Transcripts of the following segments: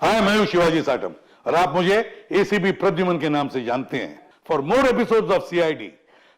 हाय, मैं हूं शिवाजी साटम और आप मुझे एसीपी प्रद्युमन के नाम से जानते हैं। For more episodes of CID,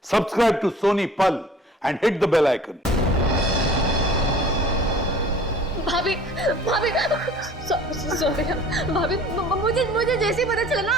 subscribe to Sony Pal and hit the bell icon. भाभी भाभी सॉरी भाभी, मुझे जैसे ही पता चला ना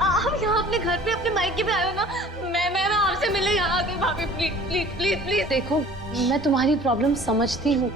आप यहाँ अपने घर पे अपने मायके पे आए हो ना, मैं आपसे मिले यहाँ आके। भाभी प्लीज प्लीज प्लीज प्लीज। देखो, मैं तुम्हारी प्रॉब्लम समझती हूँ,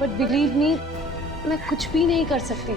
बट बिलीव मी, मैं कुछ भी नहीं कर सकती।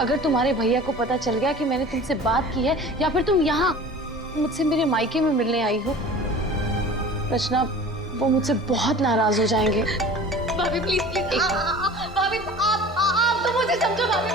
अगर तुम्हारे भैया को पता चल गया कि मैंने तुमसे बात की है या फिर तुम यहाँ मुझसे मेरे मायके में मिलने आई हो, रचना, वो मुझसे बहुत नाराज हो जाएंगे। भाभी प्लीज प्लीज, भाभी आप तो मुझे समझो। भाभी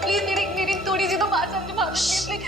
प्लीज मेरी थोड़ी सी तो बात समझो। भाभी प्लीज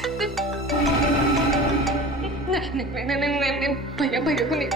नहीं, भैया को नहीं।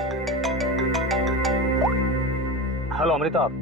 हेलो अमृता, आप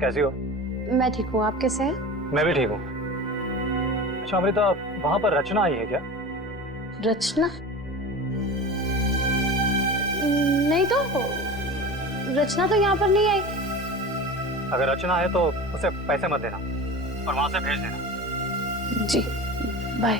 कैसी हो? मैं ठीक हूँ, आप कैसे हैं? मैं भी ठीक हूँ। अच्छा अमृता, वहां पर रचना आई है क्या? रचना? नहीं तो, रचना तो यहाँ पर नहीं आई। अगर रचना है तो उसे पैसे मत देना और वहां से भेज देना। जी, बाय।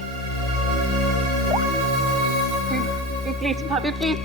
प्लीज भाभी प्लीज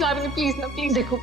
भाभी प्लीज ना प्लीज। देखो,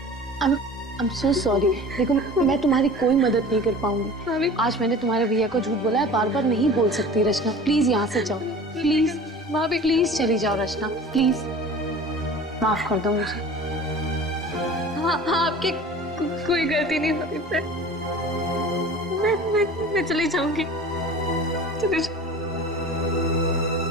I'm so sorry। देखो, मैं तुम्हारी कोई मदद नहीं कर पाऊंगी। आज मैंने तुम्हारे भैया को झूठ बोला है, बार बार नहीं बोल सकती। रचना प्लीज यहाँ से जाओ, प्लीज भाभी, प्लीज चली जाओ रचना, प्लीज माफ कर दो मुझे। हाँ आपकी कोई गलती नहीं भाभी। मैं चली जाऊंगी, चली जाऊंगी।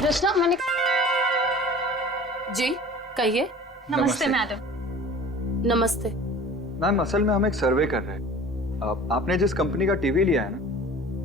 रचना, मैंने जी कहिए। नमस्ते मैडम। नमस्ते। मैम, असल में हम एक सर्वे कर रहे हैं। आपने जिस कंपनी का टीवी लिया है ना,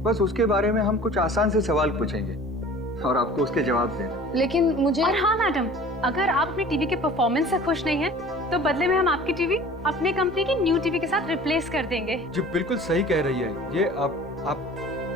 बस उसके बारे में हम कुछ आसान से सवाल पूछेंगे और आपको उसके जवाब देना। लेकिन मुझे और हाँ मैडम, अगर आप अपनी टीवी के परफॉर्मेंस से खुश नहीं हैं, तो बदले में हम आपकी टीवी अपने कंपनी की न्यू टीवी के साथ रिप्लेस कर देंगे। जी बिल्कुल सही कह रही है ये।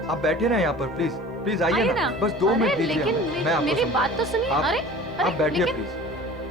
आप बैठे ना यहाँ पर, प्लीज प्लीज आइए ना, बस 2 मिनट दीजिए हमें। मैं आपको मेरी बात तो सुनिए। अरे आप बैठिए प्लीज।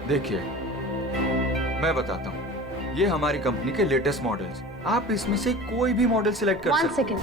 देखिए, मैं बताता हूँ, ये हमारी कंपनी के लेटेस्ट मॉडल्स। आप इसमें से कोई भी मॉडल सिलेक्ट कर सकते हैं। 1 सेकेंड,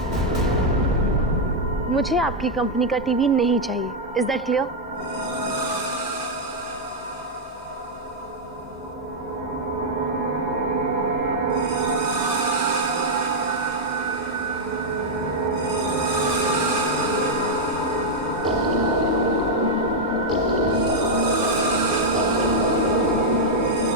मुझे आपकी कंपनी का टीवी नहीं चाहिए। Is that clear?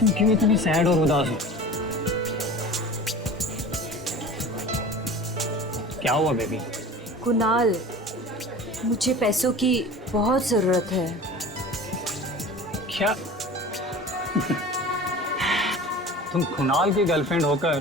तुम क्यों इतनी सैड और उदास हो? क्या हुआ बेबी? कुणाल, मुझे पैसों की बहुत जरूरत है। क्या? तुम कुणाल की गर्लफ्रेंड होकर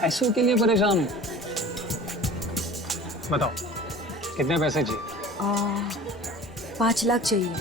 पैसों के लिए परेशान हो? बताओ, कितने पैसे चाहिए? 5 लाख चाहिए।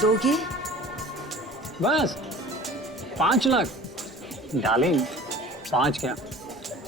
दोगे? बस 5 लाख? डार्लिंग, 5 क्या,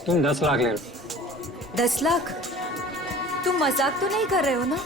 तुम 10 लाख ले लो। 10 लाख? तुम मजाक तो नहीं कर रहे हो ना?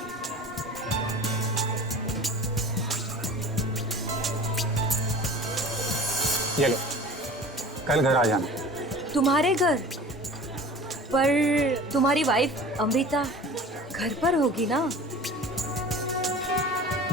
ये लो, कल घर आ जाना। तुम्हारे घर? पर तुम्हारी वाइफ अमृता घर पर होगी ना?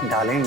डार्लिंग,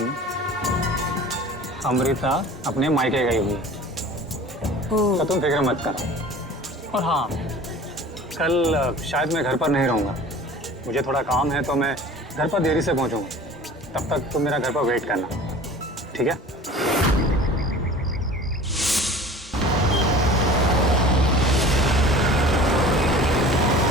अमृता अपने मायके गई हुई, तो तुम फिक्र मत कर। और हाँ, कल शायद मैं घर पर नहीं रहूँगा, मुझे थोड़ा काम है तो मैं घर पर देरी से पहुंचूंगा। तब तक तुम मेरा घर पर वेट करना, ठीक है?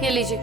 ये लीजिए।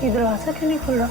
ये दरवाजा क्यों नहीं खुल रहा?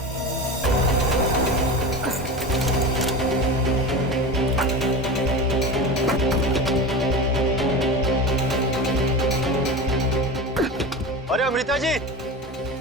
अरे अमृता जी,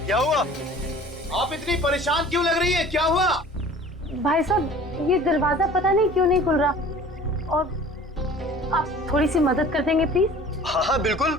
क्या हुआ? आप इतनी परेशान क्यों लग रही है? क्या हुआ? भाई साहब, ये दरवाजा पता नहीं क्यों नहीं खुल रहा, और आप थोड़ी सी मदद कर देंगे प्लीज? हाँ हाँ बिल्कुल।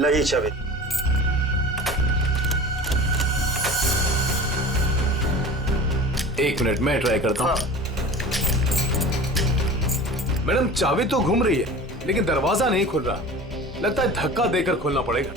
लाइए चाबी। एक मिनट मैं ट्राई करता हूँ। हाँ। मैडम चाबी तो घूम रही है लेकिन दरवाजा नहीं खुल रहा। लगता है धक्का देकर खोलना पड़ेगा।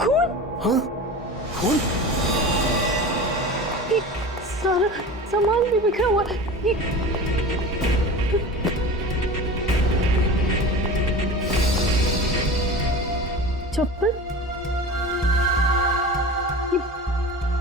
खून? हाँ? खून? ये सारा सामान भी बिखरा हुआ है। ये चप्पल? ये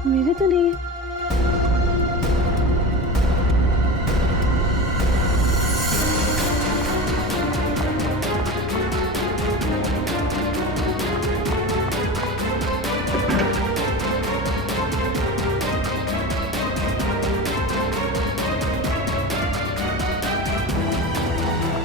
मेरे तो नहीं है।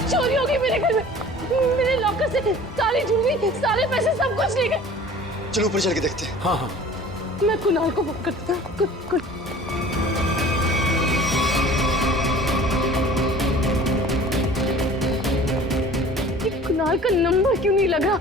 चोरी हो गई मेरे घर में। मेरे लॉकर से सारी ज्वेलरी, सारे पैसे, सब कुछ ले गए। चलो ऊपर चल के देखते हैं। हाँ हाँ। मैं कुणाल को फोन करता हूँ। ये कुणाल का नंबर क्यों नहीं लगा?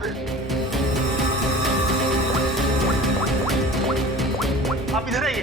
आप इधर आइए,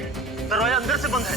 दरवाजा अंदर से बंद है।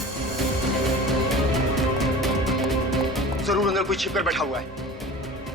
जरूर अंदर कोई छिपकर बैठा हुआ है।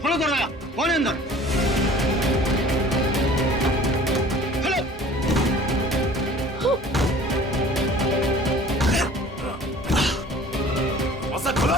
खोलो दरवाजा, कौन है अंदर? दरवाजा खोलो।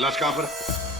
लाश कहाँ पर?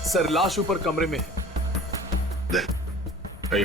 सर लाश ऊपर कमरे में है। दे। आइए।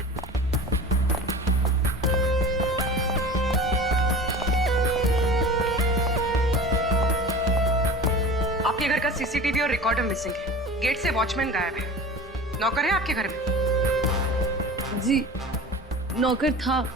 आपके घर का सीसीटीवी और रिकॉर्डर मिसिंग है। गेट से वॉचमैन गायब है। नौकर है आपके घर में? जी, नौकर था,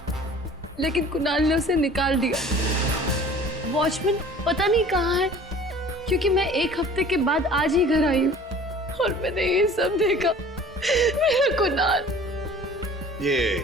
लेकिन कुणाल ने उसे निकाल दिया। वॉचमैन पता नहीं कहाँ है, क्योंकि मैं एक हफ्ते के बाद आज ही घर आई हूँ और मैंने ये सब देखा। मेरा कुणाल। ये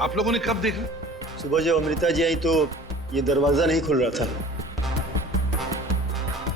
आप लोगों ने कब देखा? सुबह जब अमृता जी आई तो ये दरवाजा नहीं खुल रहा था।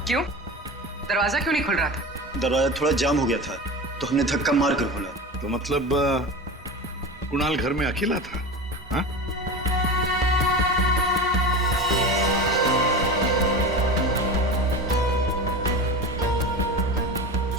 क्यों? दरवाजा क्यों नहीं खुल रहा था? दरवाजा थोड़ा जाम हो गया था तो हमने धक्का मार कर खोला। तो मतलब कुणाल घर में अकेला था? हाँ?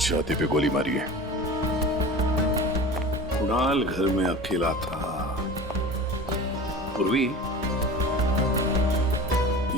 छाती पे गोली मारी है। कुणाल घर में अकेला था। पूर्वी,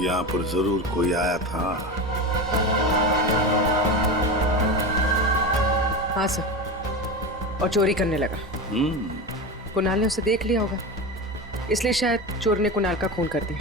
यहाँ पर जरूर कोई आया था। हाँ सर, और चोरी करने लगा। कुणाल ने उसे देख लिया होगा, इसलिए शायद चोर ने कुणाल का खून कर दिया।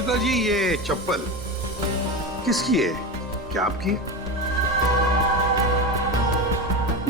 अमृता जी, ये चप्पल किसकी है? क्या आपकी?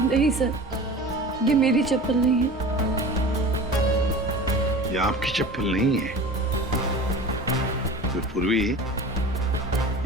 नहीं सर, ये मेरी चप्पल नहीं है। ये आपकी चप्पल नहीं है तो पूर्वी,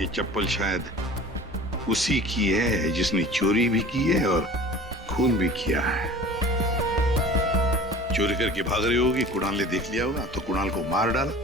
ये चप्पल शायद उसी की है जिसने चोरी भी की है और खून भी किया है। चोरी करके भाग रही होगी, कुणाल ने देख लिया होगा तो कुणाल को मार डाला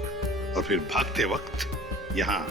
और फिर भागते वक्त यहाँ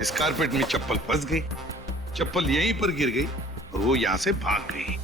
इस कारपेट में चप्पल फंस गई, चप्पल यहीं पर गिर गई और वो यहाँ से भाग गई।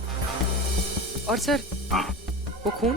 और सर, हाँ, वो खून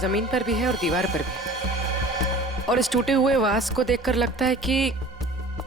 जमीन पर भी है और दीवार पर भी, और इस टूटे हुए वास को देखकर लगता है कि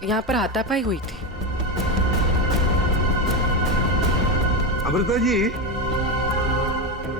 यहाँ पर हाथापाई हुई थी। अमृता जी,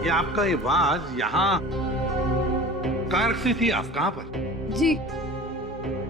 ये आपका ये वाज यहाँ कहाँ रखती थी आप? कहाँ पर? जी,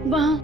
वहाँ।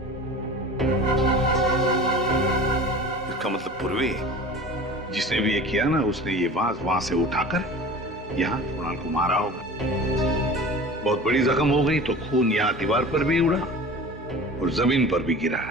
इसका मतलब पूर्वी, जिसने भी ये किया ना, उसने ये वाज वहां से उठाकर यहाँ कुणाल को मारा होगा। बहुत बड़ी जख्म हो गई तो खून यहाँ दीवार पर भी उड़ा और जमीन पर भी गिरा।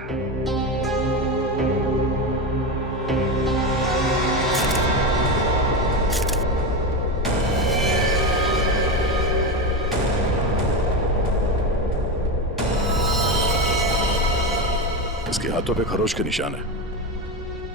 इसके हाथों पे खरोच के निशान है,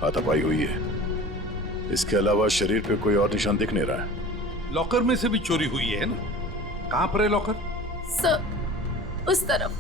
हाथापाई हुई है। इसके अलावा शरीर पे कोई और निशान दिख नहीं रहा है। लॉकर में से भी चोरी हुई है ना? कहां पर है लॉकर? सर, उस तरफ।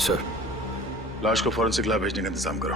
सर, लाश को फॉरेंसिक लैब भेजने का इंतजाम करो।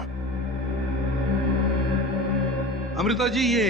अमृता जी, ये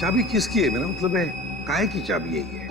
चाबी किसकी है? मेरा मतलब है काहे की चाबी है ये?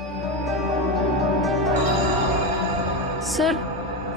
सर,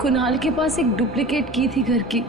कुणाल के पास एक डुप्लीकेट की थी घर की,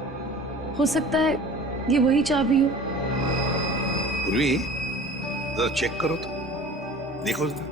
हो सकता है ये वही चाबी हो। पूर्वी, जरा चेक करो तो, देखो जरा।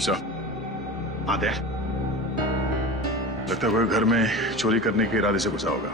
सर, हाँ, देख। लगता है कोई घर में चोरी करने के इरादे से घुसा होगा।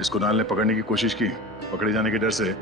इस कुणाल ने पकड़ने की कोशिश की, पकड़े जाने के डर से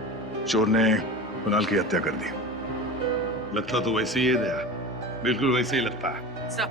चोर ने कुणाल की हत्या कर दी। लगता तो वैसे ही है दया, बिल्कुल वैसे ही लगता है। सर,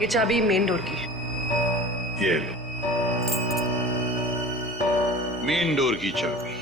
ये चाबी मेन डोर की। ये लो, मेन डोर की चाबी।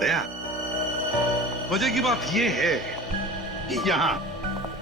दया, मजे की बात ये है कि यहाँ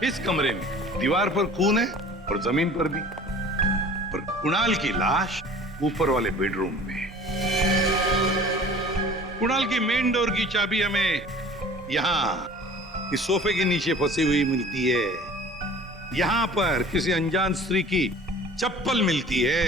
इस कमरे में दीवार पर खून है और जमीन पर भी, और कुणाल की लाश ऊपर वाले बेडरूम में। कुणाल की मेन डोर की चाबी हमें यहाँ इस सोफे के नीचे फंसी हुई मिलती है। यहाँ पर किसी अनजान स्त्री की चप्पल मिलती है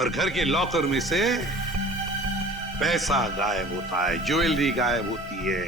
और घर के लॉकर में से पैसा गायब होता है, ज्वेलरी गायब होती है।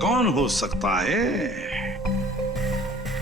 कौन हो सकता है?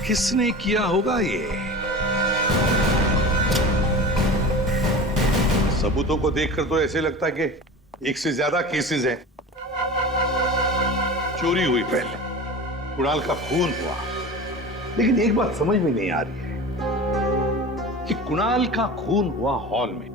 किसने किया होगा ये? सबूतों को देखकर तो ऐसे लगता है कि एक से ज्यादा केसेस हैं। चोरी हुई पहले, कुणाल का खून हुआ, लेकिन एक बात समझ में नहीं आ रही है कि कुणाल का खून हुआ हॉल में।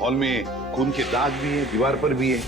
हॉल में खून के दाग भी हैं, दीवार पर भी है,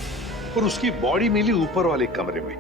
और उसकी बॉडी मिली ऊपर वाले कमरे में।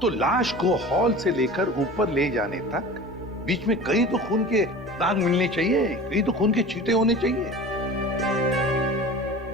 तो लाश को हॉल से लेकर ऊपर ले जाने तक बीच में कहीं तो खून के दाग मिलने चाहिए, कहीं तो खून के छींटे होने चाहिए।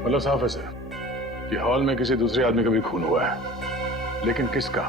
मतलब साफ है सर कि हॉल में किसी दूसरे आदमी का भी खून हुआ है, लेकिन किसका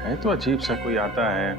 है? तो अजीब सा कोई आता है,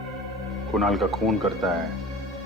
कुणाल का खून करता है,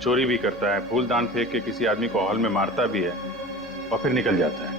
चोरी भी करता है, फूलदान फेंक के किसी आदमी को हॉल में मारता भी है और फिर निकल जाता है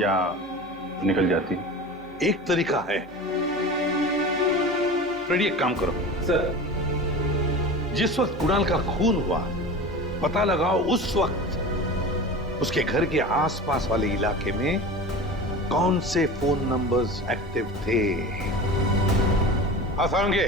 या निकल जाती। एक तरीका है, फ्रेडी, एक काम करो सर। जिस वक्त कुणाल का खून हुआ, पता लगाओ उस वक्त उसके घर के आसपास वाले इलाके में कौन से फोन नंबर्स एक्टिव थे। हाँ सारंगे,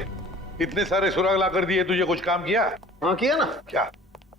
इतने सारे सुराग ला कर दिए, तुझे कुछ काम किया? हाँ किया ना। क्या?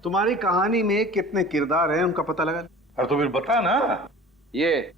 तुम्हारी कहानी में कितने किरदार हैं उनका पता लगा। अरे तो फिर बता ना। ये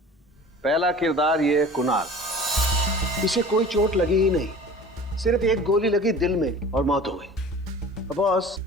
पहला किरदार, ये कुणाल। इसे कोई चोट लगी ही नहीं, सिर्फ एक गोली लगी दिल में और मौत हो गई। बॉस,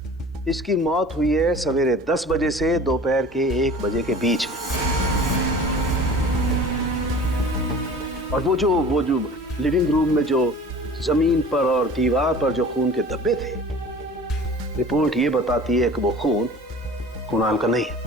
इसकी मौत हुई है सवेरे 10 बजे से दोपहर के 1 बजे के बीच में। और वो जो लिविंग रूम में जो जमीन पर और दीवार पर जो खून के धब्बे थे, रिपोर्ट ये बताती है कि वो खून कुणाल का नहीं है।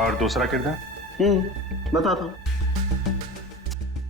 और दूसरा किरदार? बताता हूं।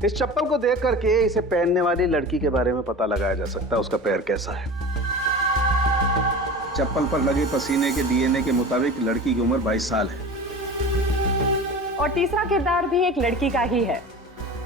इस चप्पल को देख करके इसे पहनने वाली लड़की के बारे में पता लगाया जा सकता है, उसका पैर कैसा है। चप्पल पर लगे पसीने के डीएनए के मुताबिक लड़की की उम्र 22 साल है। और तीसरा किरदार भी एक लड़की का ही है,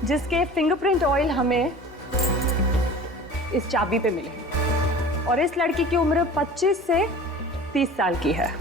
जिसके फिंगरप्रिंट ऑयल हमें इस चाबी पे मिले। और इस लड़की की उम्र 25 से 30 साल की है।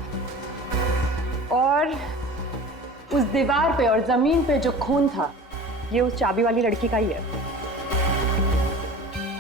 और उस दीवार पे और जमीन पे जो खून था, ये उस चाबी वाली लड़की का ही है।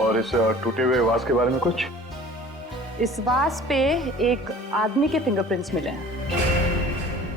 और इस टूटे हुए वास के बारे में कुछ? इस वास पे एक आदमी के फिंगरप्रिंट्स मिले हैं।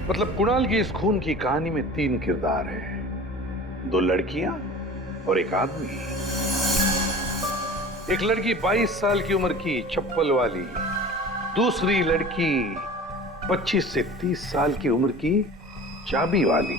मतलब कुणाल की इस खून की कहानी में 3 किरदार हैं, 2 लड़कियां और एक आदमी। एक लड़की 22 साल की उम्र की चप्पल वाली, दूसरी लड़की 25 से 30 साल की उम्र की चाबी वाली,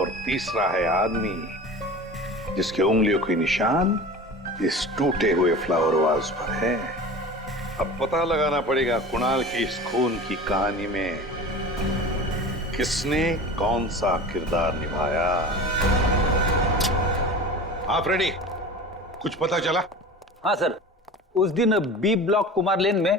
और तीसरा है आदमी जिसके उंगलियों के निशान इस टूटे हुए फ्लावर वाज पर है। अब पता लगाना पड़ेगा कुणाल की इस खून की कहानी में किसने कौन सा किरदार निभाया। आप रेडी? कुछ पता चला? हाँ सर, उस दिन बी ब्लॉक कुमार लेन में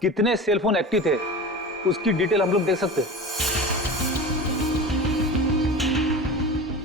कितने सेलफोन एक्टिव थे, उसकी डिटेल हम लोग देख सकते हैं।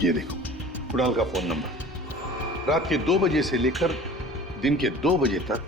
ये देखो कुणाल का फोन नंबर। रात के 2 बजे से लेकर दिन के 2 बजे तक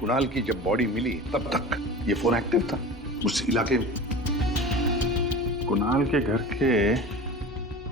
कुणाल की जब बॉडी मिली तब तक ये फोन एक्टिव था उस इलाके में। कुणाल के घर के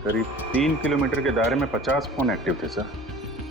करीब 3 किलोमीटर के दायरे में 50 फोन एक्टिव थे सर।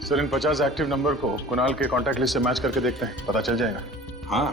सर, इन 50 एक्टिव नंबर को कुणाल के कॉन्टैक्ट लिस्ट से मैच करके देखते हैं, पता चल जाएगा। हाँ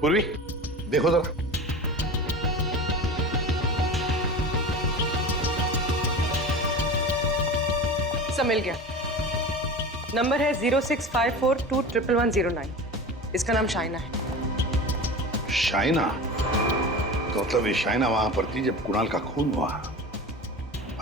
पूर्वी देखो जरा। सब मिल गया। नंबर है 0654211109। इसका नाम शाइना है। शाइना? तो मतलब ये शाइना वहां पर थी जब कुणाल का खून हुआ।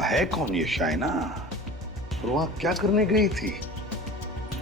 है कौन ये शाइना और वहां क्या करने गई थी?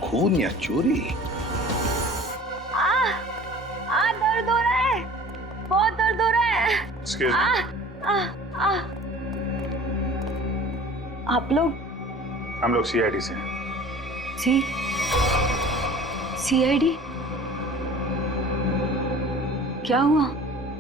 खून या चोरी? दर्द हो रहा है, बहुत दर्द हो रहा है। Excuse me. आप लोग? हम लोग सीआईडी से हैं। सीआईडी? क्या हुआ?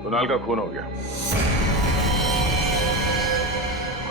कुणाल का खून हो गया।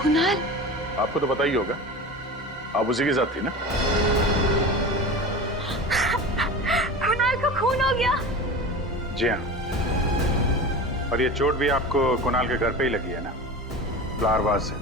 कुणाल? आपको तो पता ही होगा, आप उसी के साथ थी ना? कुणाल का खून हो गया? जी हाँ। और ये चोट भी आपको कुणाल के घर पे ही लगी है ना, फ्लावर वाज से?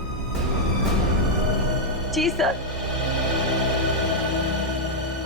जी सर,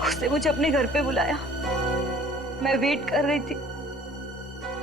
उसने मुझे अपने घर पे बुलाया। मैं वेट कर रही थी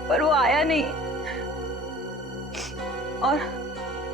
पर वो आया नहीं।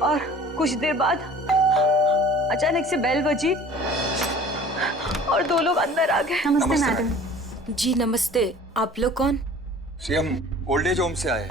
और कुछ देर बाद अचानक से बेल बजी और 2 लोग अंदर आ गए। नमस्ते मैडम। जी नमस्ते। आप लोग कौन? जी हम ओल्ड एज होम से आए,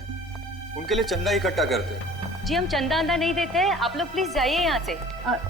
उनके लिए चंदा इकट्ठा करते हैं। जी हम चंदा अंदा नहीं देते हैं, आप लोग प्लीज जाइए यहाँ से।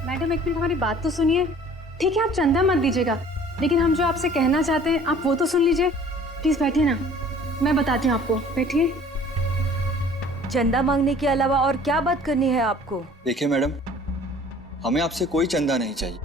मैडम एक मिनट, हमारी बात तो सुनिए। ठीक है, आप चंदा मत दीजिएगा, लेकिन हम जो आपसे कहना चाहते हैं आप वो तो सुन लीजिए। प्लीज बैठिए ना, मैं बताती हूँ आपको। बैठिए। चंदा मांगने के अलावा और क्या बात करनी है आपको? देखिए मैडम, हमें आपसे कोई चंदा नहीं चाहिए,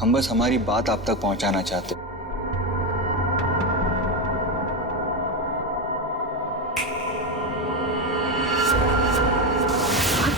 हम बस हमारी बात आप तक पहुंचाना चाहते।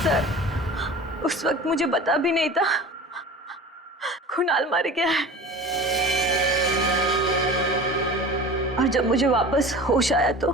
सर, उस वक्त मुझे पता भी नहीं था कुणाल मर गया है। और जब मुझे वापस होश आया तो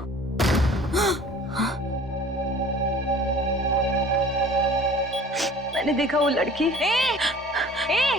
मैंने देखा वो लड़की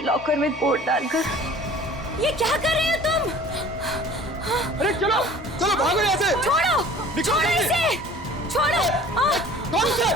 लॉकर में कोट डालकर ये क्या कर रहे हो तुम? अरे चलो चलो भागो यहाँ से। छोड़ो, छोड़ो इसे, छोड़ो। कौन से?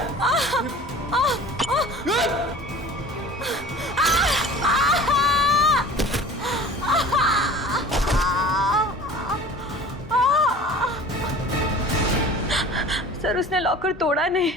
सर उसने लॉकर तोड़ा नहीं।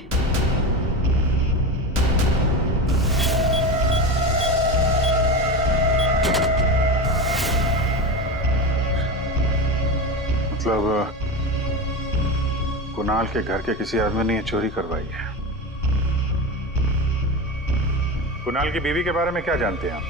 मतलब कुणाल के घर के किसी आदमी ने ये चोरी करवाई है। कुणाल की बीवी के बारे में क्या जानते हैं आप?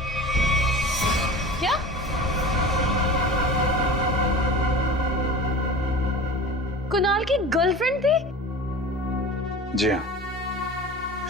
क्या? कुणाल की गर्लफ्रेंड थी? जी हाँ,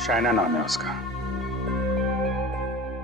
शाइना नाम है उसका।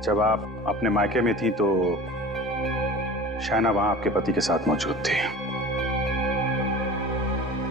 जब आप अपने मायके में थी तो शाइना वहां आपके पति के साथ मौजूद थी।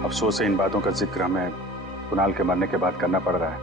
अफसोस है इन बातों का जिक्र हमें कुणाल के मरने के बाद करना पड़ रहा है,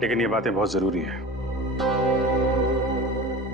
लेकिन ये बातें बहुत जरूरी है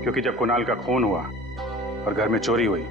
क्योंकि जब कुणाल का खून हुआ और घर में चोरी हुई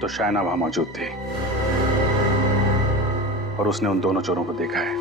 तो शाइना वहां मौजूद थी और उसने उन दोनों चोरों को देखा है।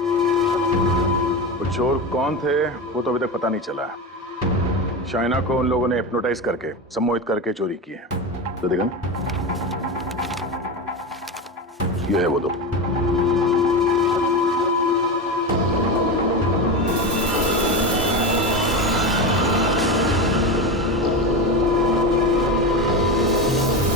वो चोर कौन थे वो तो अभी तक पता नहीं चला है। शाइना को उन लोगों ने हिप्नोटाइज करके, सम्मोहित करके चोरी की है। तो देखा ना, ये है वो दो।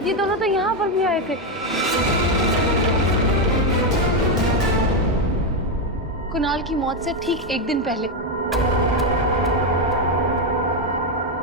ये दोनों तो यहाँ पर भी आए थे। कुणाल की मौत से ठीक एक दिन पहले।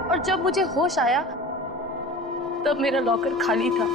और जब मुझे होश आया तब मेरा लॉकर खाली था।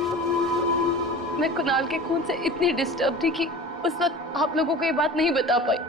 मैं कुणाल के खून से इतनी डिस्टर्ब थी कि उस वक्त आप लोगों को ये बात नहीं बता पाई।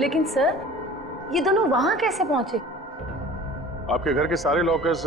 लेकिन सर, ये दोनों वहां कैसे पहुंचे? आपके घर के सारे लॉकर्स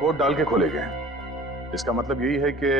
कोड डाल के खोले गए हैं। इसका मतलब यही है कि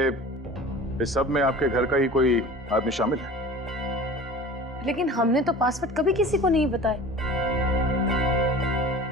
इस सब में आपके घर का ही कोई आदमी शामिल है। लेकिन हमने तो पासवर्ड कभी किसी को नहीं बताया।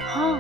हाँ,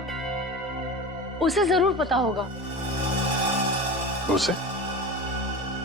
उसे जरूर पता होगा। उसे?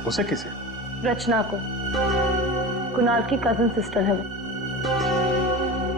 उसे किसे? रचना को। कुणाल की कजन सिस्टर है वो।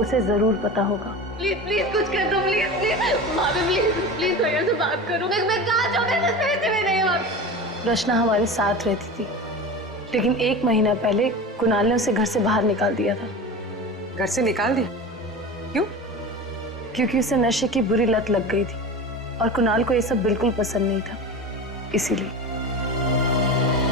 उसे जरूर पता होगा। प्लीज प्लीज कुछ कर दो, प्लीज प्लीज भाभी, प्लीज प्लीज भैया से बात करो। मैं कहाँ जाऊँ? मेरे पैसे भी नहीं है। रचना हमारे साथ रहती थी, लेकिन 1 महीना पहले कुणाल ने उसे घर से बाहर निकाल दिया था। घर से निकाल दिया? क्यों? क्योंकि उसे नशे की बुरी लत लग गई थी और कुणाल को ये सब बिल्कुल पसंद नहीं था, इसीलिए।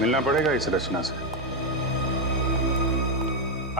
मिलना पड़ेगा इस रचना से।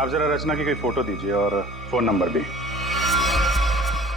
आप जरा रचना की कोई फोटो दीजिए और फोन नंबर भी।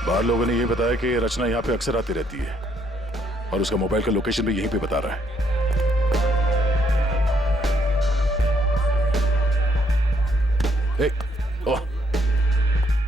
बाहर लोगों ने ये बताया कि रचना यहाँ पे अक्सर आती रहती है और उसका मोबाइल का लोकेशन भी यहीं पे बता रहा है।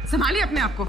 संभालिए अपने आप को।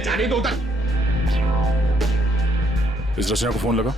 जाने दो तक। इस रचना को फोन लगा।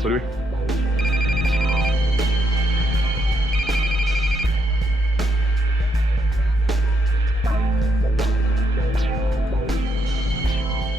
सुरभि,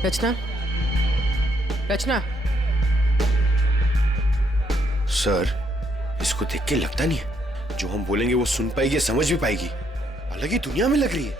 रचना, रचना। सर, इसको देख के लगता नहीं है जो हम बोलेंगे वो सुन पाएगी, समझ भी पाएगी। अलग ही दुनिया में लग रही है।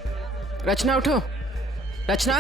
रचना उठो। रचना,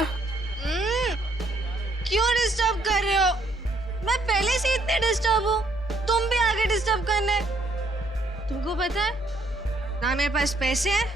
क्यों डिस्टर्ब कर रहे हो? मैं पहले से इतने डिस्टर्ब हूँ, तुम भी आगे डिस्टर्ब करने। तुमको पता है ना, मेरे पास पैसे हैं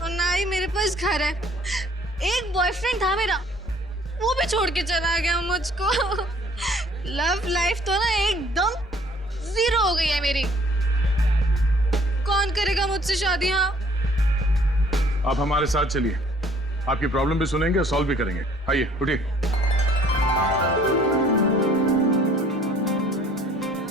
और ना ही मेरे पास घर है। एक बॉयफ्रेंड था मेरा, वो भी छोड़ के चला गया मुझको। लव लाइफ तो ना एकदम 0 हो गई है मेरी। कौन करेगा मुझसे शादी? हाँ, आप हमारे साथ चलिए, आपकी प्रॉब्लम भी सुनेंगे और सॉल्व भी करेंगे। आइए उठिए।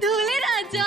दूल्हे राजा,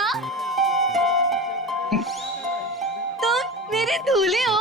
तुम मेरे दूल्हे हो।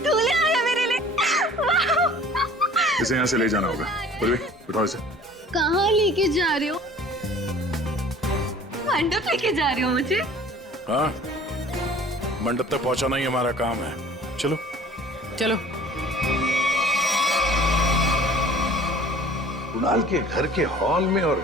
दूल्हे आया मेरे लिए। इसे यहाँ से ले जाना होगा। पूर्वी, उठाओ इसे। कहाँ लेके जा रहे हो? मंडप लेके जा रहे हो मुझे? हाँ, मंडप तक पहुंचाना ही हमारा काम है। चलो चलो। कुणाल के घर के हॉल में और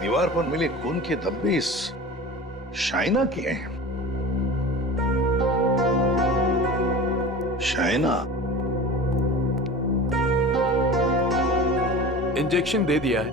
दीवार पर मिले खून के धब्बे इस शाइना के हैं। शाइना, इंजेक्शन दे दिया है,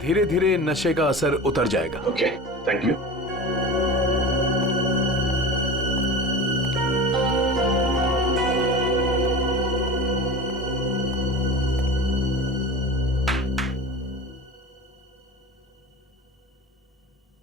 धीरे धीरे नशे का असर उतर जाएगा। Okay, thank you.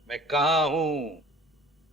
मैं कहाँ हूं?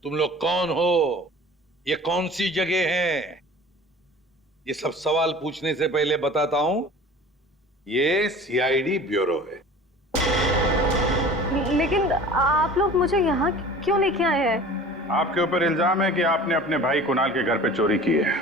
तुम लोग कौन हो? ये कौन सी जगह है? ये सब सवाल पूछने से पहले बताता हूं, ये सीआईडी ब्यूरो है। लेकिन आप लोग मुझे यहाँ क्यों लेके आए हैं? आपके ऊपर इल्जाम है कि आपने अपने भाई कुणाल के घर पे चोरी की है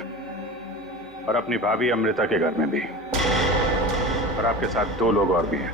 और अपनी भाभी अमृता के घर में भी, और आपके साथ 2 लोग और भी हैं।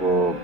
वो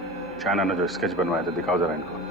शाइना ने जो स्केच बनवाया था, दिखाओ जरा इनको।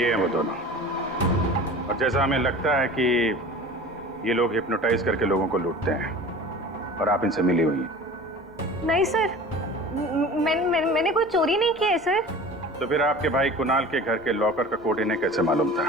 ये हैं वो दोनों। और जैसा हमें लगता है कि ये लोग हिप्नोटाइज करके लोगों को लूटते हैं और आप इनसे मिली हुई हैं। नहीं सर, मैंने कोई चोरी नहीं की है सर। तो फिर आपके भाई कुणाल के घर के लॉकर का कोड इन्हें कैसे मालूम था?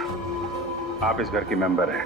आप इस घर की मेंबर हैं।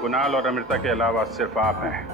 कुणाल और अमृता के अलावा सिर्फ आप हैं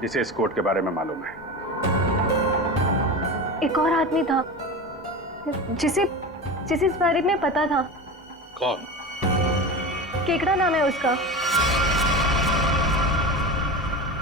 जिसे इस कोड के बारे में मालूम है। एक और आदमी था जिसे इस बारे में पता था। कौन? केकड़ा नाम है उसका।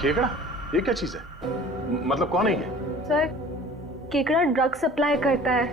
केकड़ा? ये क्या चीज है? मतलब कौन है ये? सर, केकड़ा ड्रग सप्लाई करता है।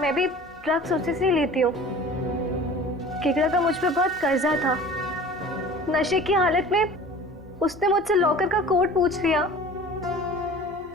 मैं भी ड्रग्स उसी से ही लेती हूँ। केकड़ा का मुझ पे बहुत कर्जा था। नशे की हालत में उसने मुझसे लॉकर का कोड पूछ लिया।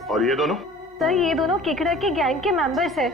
और ये दोनों? सर, ये दोनों केकड़ा के गैंग के मेंबर्स हैं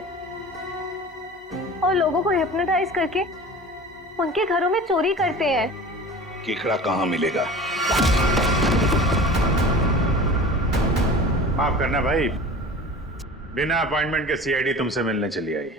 और लोगों को हिप्नोटाइज करके उनके घरों में चोरी करते हैं। केकड़ा कहाँ मिलेगा? माफ करना भाई, बिना अपॉइंटमेंट के सीआईडी तुमसे मिलने चली आई।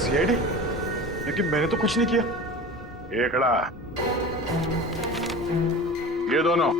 सीआईडी? लेकिन मैंने तो कुछ नहीं किया। केकड़ा, ये दोनों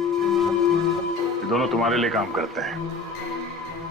तुम्हारे लिए काम करते हैं।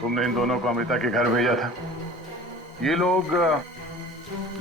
तुमने इन दोनों को अमृता के घर भेजा था। ये लोग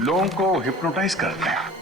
लोगों को हिप्नोटाइज करते हैं।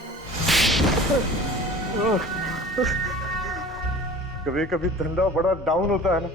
कभी कभी धंधा बड़ा डाउन होता है ना,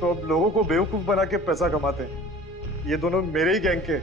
तो अब लोगों को बेवकूफ बना के पैसा कमाते हैं। ये दोनों मेरे ही गैंग के,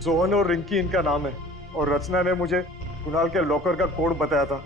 जोहन और रिंकी इनका नाम है, और रचना ने मुझे कुणाल के लॉकर का कोड बताया था।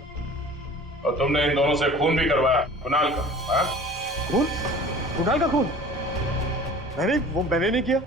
और तुमने इन दोनों से खून भी करवाया कुणाल का? हाँ? खून? कुणाल का खून? मैंने नहीं किया।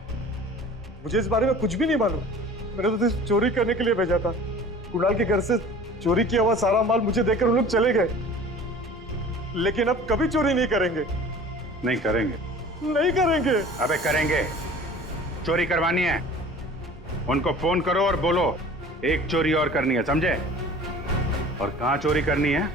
मुझे इस बारे में कुछ भी नहीं मालूम। मैंने तो सिर्फ चोरी करने के लिए भेजा था। कुणाल के घर से चोरी किया हुआ सारा माल मुझे देकर उन लोग चले गए। लेकिन अब कभी चोरी नहीं करेंगे। नहीं करेंगे? नहीं करेंगे। अबे करेंगे। चोरी करवानी है, उनको फोन करो और बोलो एक चोरी और करनी है, समझे? और कहां चोरी करनी है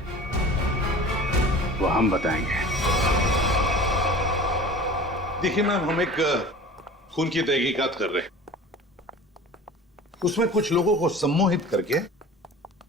वो हम बताएंगे। देखिए मैम, हम एक खून की तहकीकात कर रहे हैं। उसमें कुछ लोगों को सम्मोहित करके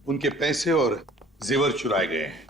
उनके पैसे और जेवर चुराए गए हैं।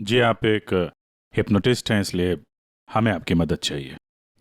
जी, आप एक हिप्नोटिस्ट हैं, इसलिए हमें आपकी मदद चाहिए।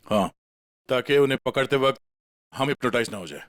हाँ, ताकि उन्हें पकड़ते वक्त हम हिप्नोटाइज ना हो जाए।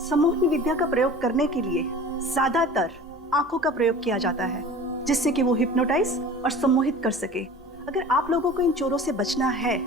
सम्मोहन विद्या का प्रयोग करने के लिए ज्यादातर आंखों का प्रयोग किया जाता है, जिससे कि वो हिप्नोटाइज और सम्मोहित कर सके। अगर आप लोगों को इन चोरों से बचना है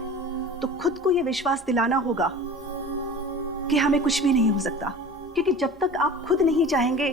तो खुद को ये विश्वास दिलाना होगा कि हमें कुछ भी नहीं हो सकता, क्योंकि जब तक आप खुद नहीं चाहेंगे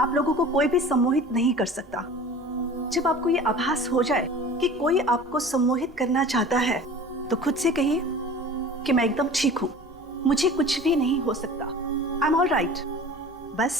आप लोगों को कोई भी सम्मोहित नहीं कर सकता। जब आपको ये आभास हो जाए कि कोई आपको सम्मोहित करना चाहता है तो खुद से कहिए कि मैं एकदम ठीक हूं, मुझे कुछ भी नहीं हो सकता, आई एम ऑल राइट। बस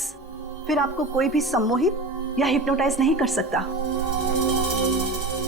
फिर आपको कोई भी सम्मोहित या हिप्नोटाइज नहीं कर सकता।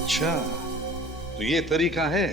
अच्छा, तो ये तरीका है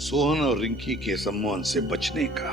सोहन और रिंकी के सम्मोहन से बचने का।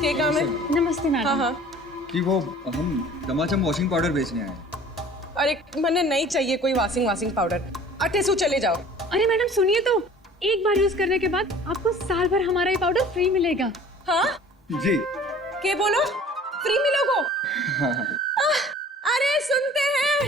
क्या काम है? नमस्ते मैडम। हाँ हाँ। कि वो हम चमाचम वॉशिंग पाउडर बेचने आए हैं। अरे मैंने नहीं चाहिए कोई वॉशिंग पाउडर। अटेसू चले जाओ। अरे मैडम सुनिए तो, एक बार यूज करने के बाद आपको साल भर हमारा ये पाउडर फ्री मिलेगा। हाँ जी। क्या बोलो? फ्री मिलोगो? हाँ हाँ। अरे सुनते हैं,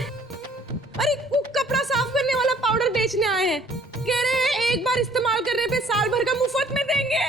अरे कुक कपड़ा साफ करने वाला पाउडर बेचने आए हैं। कह रहे हैं एक बार इस्तेमाल करने पे साल भर का मुफ्त में देंगे।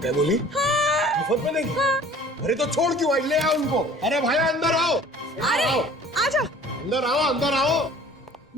क्या बोली? हाँ। मुफ्त में देंगे? हाँ। अरे तो छोड़ क्यों आई? ले आओ उनको। अरे भाई अंदर आओ। अरे आजा। अंदर आओ, अंदर आओ।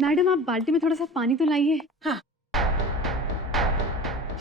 मैडम आप बाल्टी में थोड़ा सा पानी तो लाइए। हाँ।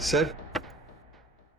सर,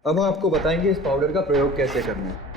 अब हम आपको बताएंगे इस पाउडर का प्रयोग कैसे करना है।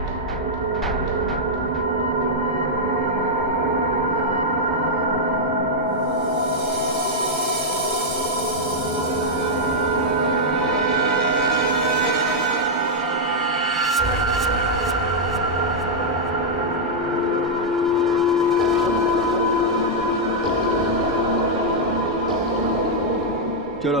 चलो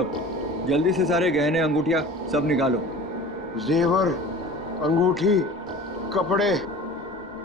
जल्दी से सारे गहने अंगूठियां सब निकालो। जेवर, अंगूठी, कपड़े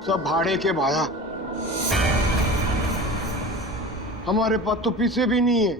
सब भाड़े के भाया। हमारे पास तो पैसे भी नहीं है।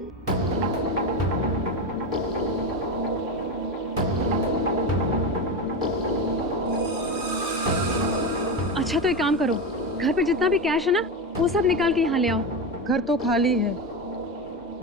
अच्छा तो एक काम करो, घर पे जितना भी कैश है ना वो सब निकाल के यहाँ ले आओ। घर तो खाली है,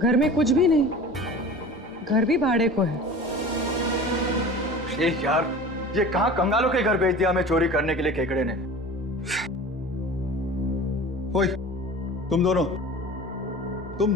घर में कुछ भी नहीं, घर भी भाड़े को है। यार, ये कहाँ कंगालों के घर भेज दिया हमें चोरी करने के लिए केकड़े ने। ओए, तुम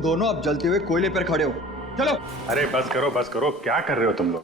दोनों अब जलते हुए कोयले पर खड़े हो। चलो। अरे बस करो, क्या कर रहे हो तुम लोग?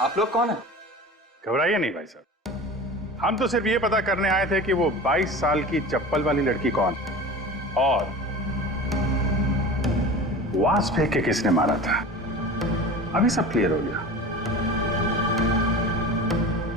आप लोग कौन है? घबराइए नहीं भाई साहब, हम तो सिर्फ ये पता करने आए थे कि वो 22 साल की चप्पल वाली लड़की कौन और वास फेंक के किसने मारा था। अभी सब क्लियर हो गया।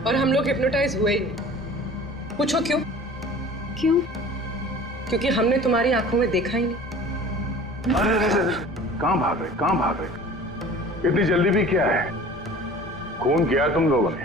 और हम लोग हिप्नोटाइज हुए ही नहीं। पूछो क्यों? क्यों? क्योंकि हमने तुम्हारी आंखों में देखा ही नहीं। अरे कहां भाग रहे? इतनी जल्दी भी क्या है? खून किया तुम लोगों ने,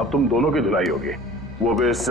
अब तुम दोनों की धुलाई होगी, वो भी इस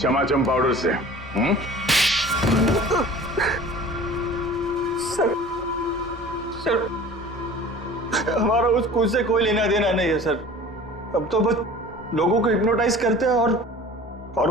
चमाचम पाउडर से। सर, हमारा उस खून से कोई लेना देना नहीं है सर। अब तो बस लोगों को हिप्नोटाइज करते हैं और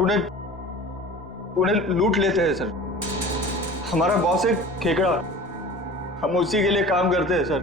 उन्हें लूट लेते हैं सर। हमारा बॉस है खेकड़ा, हम उसी के लिए काम करते हैं सर।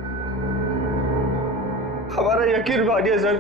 हमारा यकीन मानिए सर,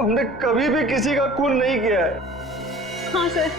हमने कभी भी किसी का खून नहीं किया है। हाँ सर,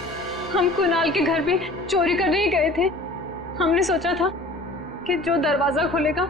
हम कुणाल के घर पे चोरी करने ही गए थे। हमने सोचा था कि जो दरवाजा खुलेगा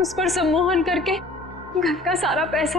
उस पर सम्मोहन करके घर का सारा पैसा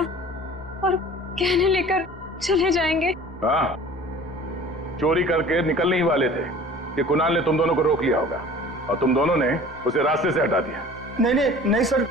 और गहने लेकर चले जाएंगे। हाँ, चोरी करके निकलने ही वाले थे कि कुणाल ने तुम दोनों को रोक लिया होगा और तुम दोनों ने उसे रास्ते से हटा दिया। नहीं सर,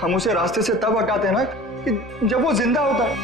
हम उसे रास्ते से तब हटाते हैं ना कि जब वो जिंदा होता है।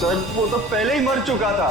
सर, वो तो पहले ही मर चुका था।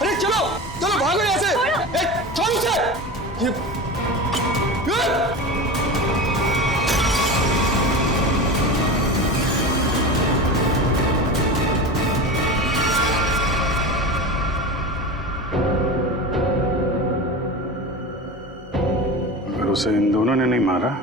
अरे चलो भागो यहाँ से। छोड़ उसे। अगर उसे इन दोनों ने नहीं मारा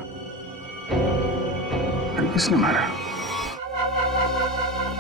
फिर किसने मारा?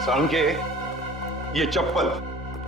साउंड के ये चप्पल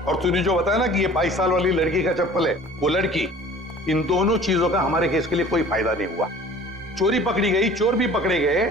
और तूने जो बताया ना कि ये 22 साल वाली लड़की का चप्पल है, वो लड़की, इन दोनों चीजों का हमारे केस के लिए कोई फायदा नहीं हुआ। चोरी पकड़ी गई, चोर भी पकड़े गए,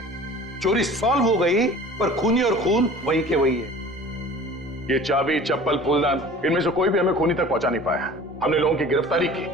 चोरी सॉल्व हो गई, पर खूनी और खून वही के वही है। ये चाबी, चप्पल, फूलदान, इनमें से कोई भी हमें खूनी तक पहुंचा नहीं पाया। हमने लोगों की गिरफ्तारी की,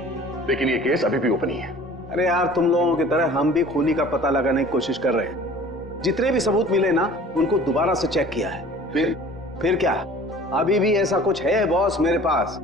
लेकिन ये केस अभी भी ओपन ही है। अरे यार, तुम लोगों की तरह हम भी खूनी का पता लगाने की कोशिश कर रहे हैं। जितने भी सबूत मिले ना, उनको दोबारा से चेक किया है। फिर क्या? अभी भी ऐसा कुछ है बॉस मेरे पास,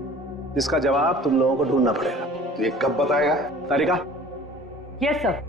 जिसका जवाब तुम लोगों को ढूंढना पड़ेगा। तो ये कब बताएगा? तारिका? Yes sir.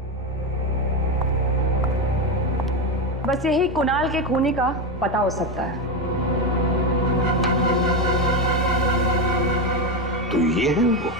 बस यही कुणाल के खूनी का पता हो सकता है। तो ये है वो।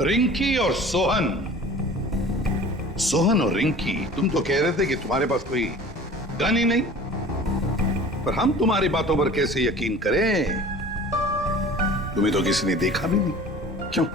रिंकी और सोहन। सोहन और रिंकी, तुम तो कह रहे थे कि तुम्हारे पास कोई गन ही नहीं, पर हम तुम्हारी बातों पर कैसे यकीन करें? तुम्हें तो किसी ने देखा भी नहीं। क्यों?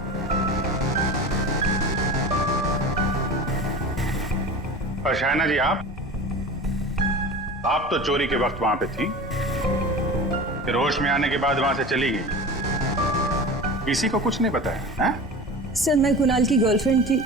और शायना जी, आप तो चोरी के वक्त वहां पे थी, फिर होश में आने के बाद वहां से चली गई, किसी को कुछ नहीं बताया? हैं? सर, मैं कुणाल की गर्लफ्रेंड थी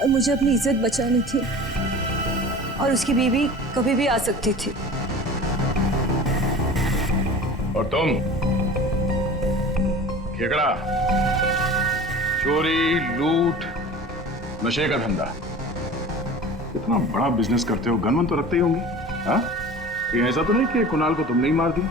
और मुझे अपनी इज्जत बचानी थी, और उसकी बीवी कभी भी आ सकती थी। और तुम? खेकड़ा, चोरी, लूट, नशे का धंधा, इतना बड़ा बिजनेस करते हो, गन तो रखते ही होंगे। हाँ? कहीं ऐसा तो नहीं कि कुणाल को तुमने ही मार दिया?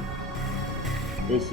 इस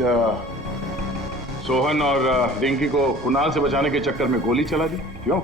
सोहन और रिंकी को कुणाल से बचाने के चक्कर में गोली चला दी, क्यों?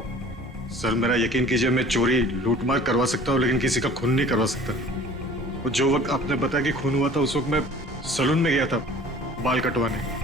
सर, मेरा यकीन कीजिए, मैं चोरी लूटमार करवा सकता हूँ, लेकिन किसी का खून नहीं करवा सकता। और जो वक्त आपने बताया कि खून हुआ था, उस वक्त मैं सैलून में गया था बाल कटवाने।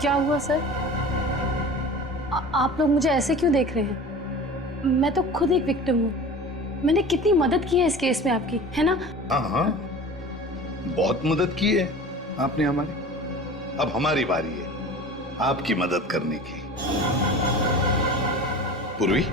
क्या हुआ सर? आप लोग मुझे ऐसे क्यों देख रहे हैं? मैं तो खुद एक विक्टिम हूँ। मैंने कितनी मदद की है इस केस में आपकी, है ना? हाँ, बहुत मदद की है आपने हमारी। अब हमारी बारी है आपकी मदद करने की। पूर्वी,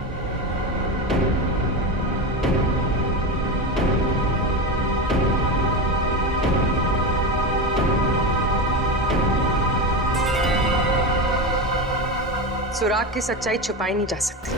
सुराग की सच्चाई छुपाई नहीं जा सकती।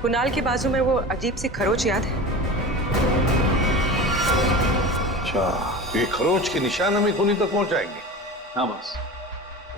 कुणाल के बाजू में वो अजीब सी खरोच याद है? अच्छा, ये खरोच के निशान हमें खूनी तक पहुंचाएंगे? हाँ बस,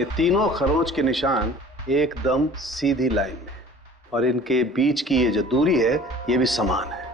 ये तीनों खरोच के निशान एकदम सीधी लाइन में, और इनके बीच की ये जो दूरी है, ये भी समान है।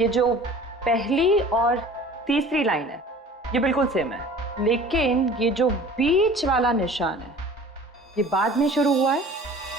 ये जो पहली और तीसरी लाइन है, ये बिल्कुल सेम है, लेकिन ये जो बीच वाला निशान है, ये बाद में शुरू हुआ है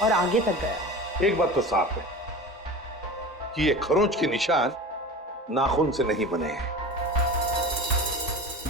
और आगे तक गया। एक बात तो साफ है कि ये खरोंच के निशान नाखून से नहीं बने हैं।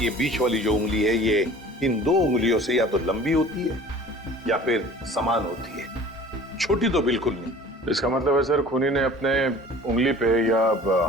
ये बीच वाली जो उंगली है, ये इन दो उंगलियों से या तो लंबी होती है या फिर समान होती है, छोटी तो बिल्कुल नहीं। इसका मतलब है सर, खूनी ने अपने उंगली पे या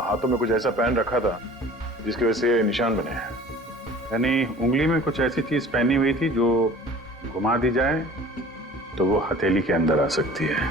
हाथों में कुछ ऐसा पहन रखा था जिसकी वजह से निशान बने हैं। यानी उंगली में कुछ ऐसी चीज पहनी हुई थी जो घुमा दी जाए तो वो हथेली के अंदर आ सकती है।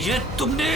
ये तुमने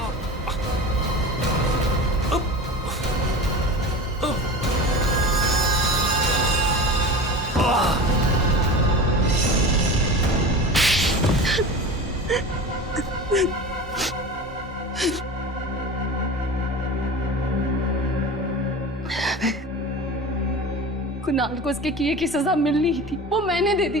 कुणाल को उसके किए की सजा मिलनी ही थी, वो मैंने दे दी।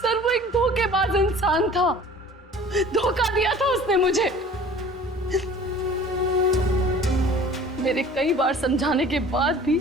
सर, वो एक धोखेबाज इंसान था, धोखा दिया था उसने मुझे। मेरे कई बार समझाने के बाद भी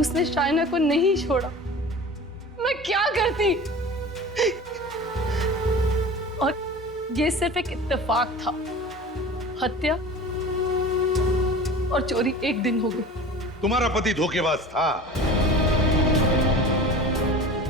उसने शाइना को नहीं छोड़ा। मैं क्या करती? और ये सिर्फ एक इत्तेफाक था, हत्या और चोरी 1 दिन हो गई। तुम्हारा पति धोखेबाज था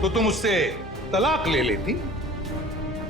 तो तुम उससे तलाक ले लेती,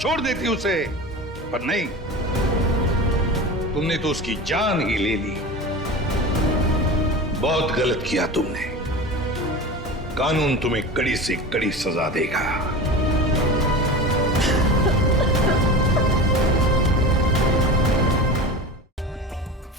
छोड़ देती उसे, पर नहीं, तुमने तो उसकी जान ही ले ली। बहुत गलत किया तुमने। कानून तुम्हें कड़ी से कड़ी सजा देगा।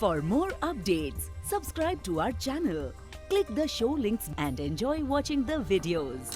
For more updates, subscribe to our channel, click the show links and enjoy watching the videos.